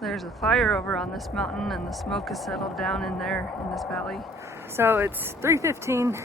There's a fire over on this mountain and the smoke has settled down in there in this valley. So it's 3:15.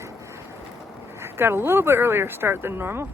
Got a little bit earlier start than normal.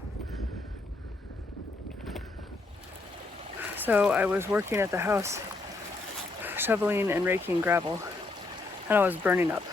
So I was working at the house, shoveling and raking gravel, and I was burning up.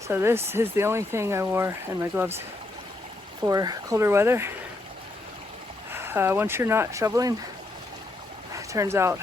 So this is the only thing I wore, and my gloves, for colder weather. Once you're not shoveling, it turns out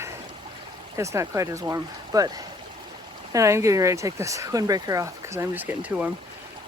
it's not quite as warm. And I'm getting ready to take this windbreaker off because I'm just getting too warm.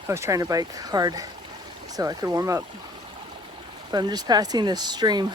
I was trying to bike hard so I could warm up. But I'm just passing this stream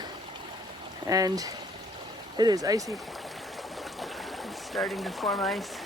and it is icy. It's starting to form ice.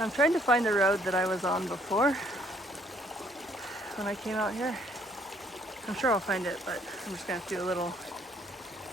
I'm trying to find the road that I was on before when I came out here. I'm sure I'll find it, but I'm just gonna have to do a little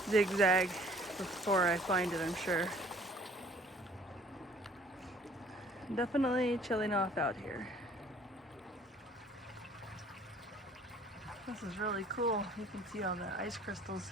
zigzag before I find it, I'm sure. Definitely chilling off out here. This is really cool. You can see all the ice crystals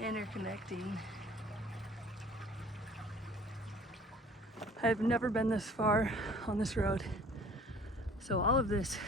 interconnecting. I've never been this far on this road, so all of this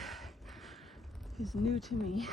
is new to me.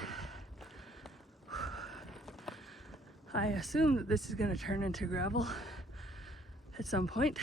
I assume that this is going to turn into gravel at some point,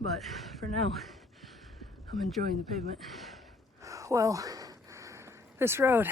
but for now, I'm enjoying the pavement. Well, this road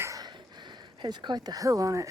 has quite the hill on it,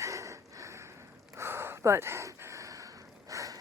but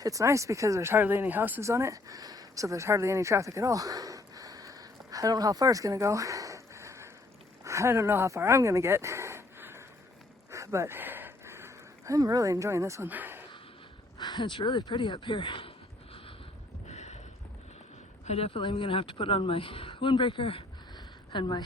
it's nice because there's hardly any houses on it, so there's hardly any traffic at all. I don't know how far it's gonna go. I don't know how far I'm gonna get, but I'm really enjoying this one. It's really pretty up here. I definitely am gonna have to put on my windbreaker and my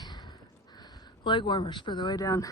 leg warmers for the way down,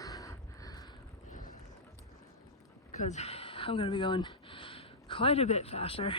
because I'm gonna be going quite a bit faster.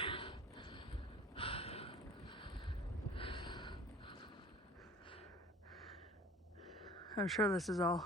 I'm sure this is all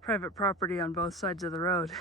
private property on both sides of the road,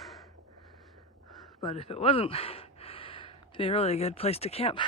but if it wasn't, it'd be a really good place to camp.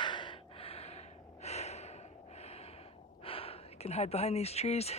You can hide behind these trees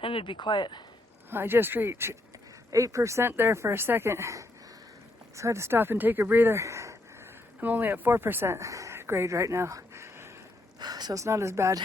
and it'd be quiet. I just reached 8% there for a second, so I had to stop and take a breather. I'm only at 4% grade right now, so it's not as bad.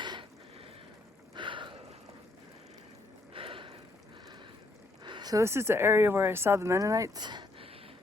So this is the area where I saw the Mennonites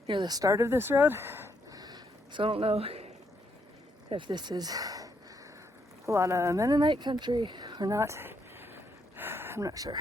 near the start of this road. So I don't know if this is a lot of Mennonite country or not. I'm not sure.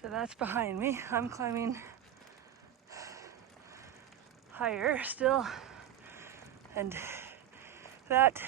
So that's behind me. I'm climbing higher still. And that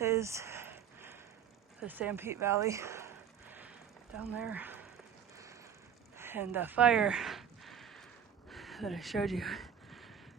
is the Sanpete Valley down there. And the fire that I showed you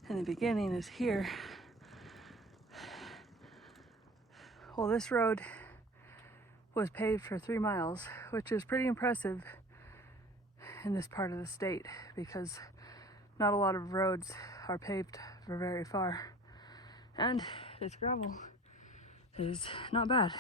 in the beginning is here. Well, this road was paved for 3 miles, which is pretty impressive in this part of the state because not a lot of roads are paved for very far. And this gravel is not bad.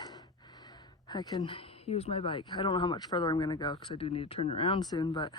I can use my bike. I don't know how much further I'm gonna go because I do need to turn around soon, but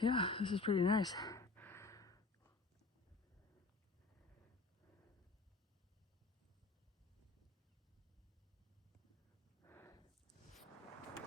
yeah, this is pretty nice.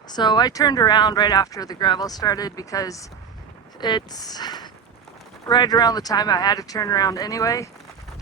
So I turned around right after the gravel started because it's right around the time I had to turn around anyway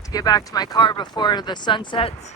to get back to my car before the sun sets.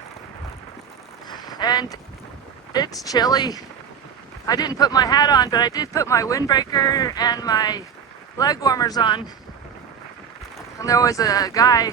And it's chilly. I didn't put my hat on, but I did put my windbreaker and my leg warmers on. And there was a guy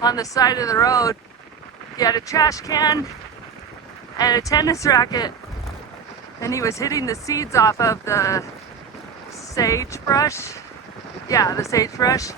on the side of the road. He had a trash can and a tennis racket, and he was hitting the seeds off of the sagebrush Yeah, the sagebrush.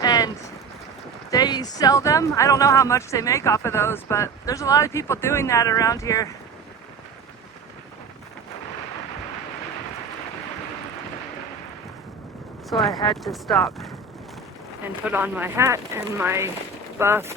And they sell them. I don't know how much they make off of those, but there's a lot of people doing that around here. So I had to stop and put on my hat and my buff.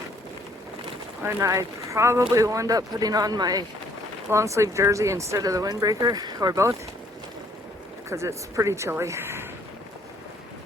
And I probably will end up putting on my long sleeve jersey instead of the windbreaker, or both, because it's pretty chilly.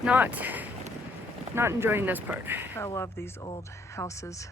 Not enjoying this part. I love these old houses.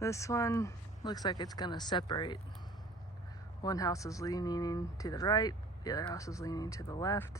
This one looks like it's gonna separate. One house is leaning to the right, the other house is leaning to the left.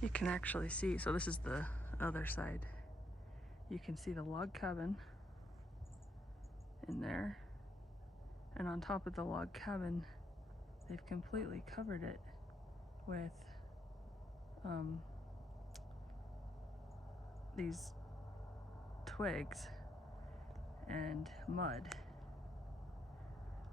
You can actually see, so this is the other side. You can see the log cabin in there. And on top of the log cabin, they've completely covered it with these twigs and mud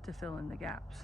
to fill in the gaps.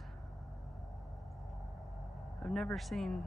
I've never seen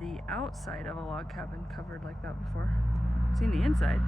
the outside of a log cabin covered like that before. I've seen the inside.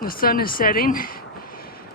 The sun is setting.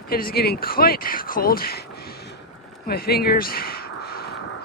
It is getting quite cold. My fingers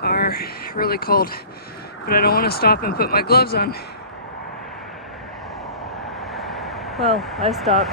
are really cold, but I don't want to stop and put my gloves on. Well, I stopped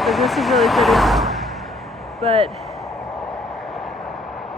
because this is really pretty, but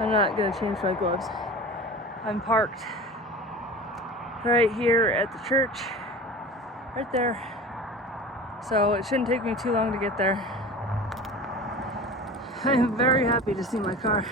I'm not going to change my gloves. I'm parked right here at the church, right there. So it shouldn't take me too long to get there. I am very happy to see my car.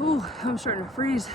Ooh, I'm starting to freeze.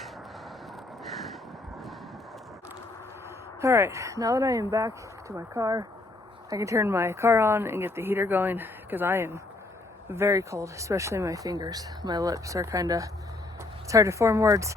All right, now that I am back to my car, I can turn my car on and get the heater going because I am very cold, especially my fingers. My lips are it's hard to form words.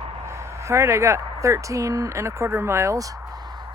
All right, I got 13.25 miles,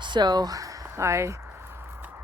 so I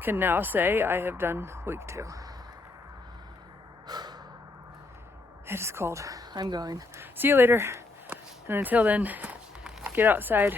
can now say I have done week 2. It is cold. I'm going. See you later. And until then, get outside,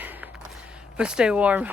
but stay warm.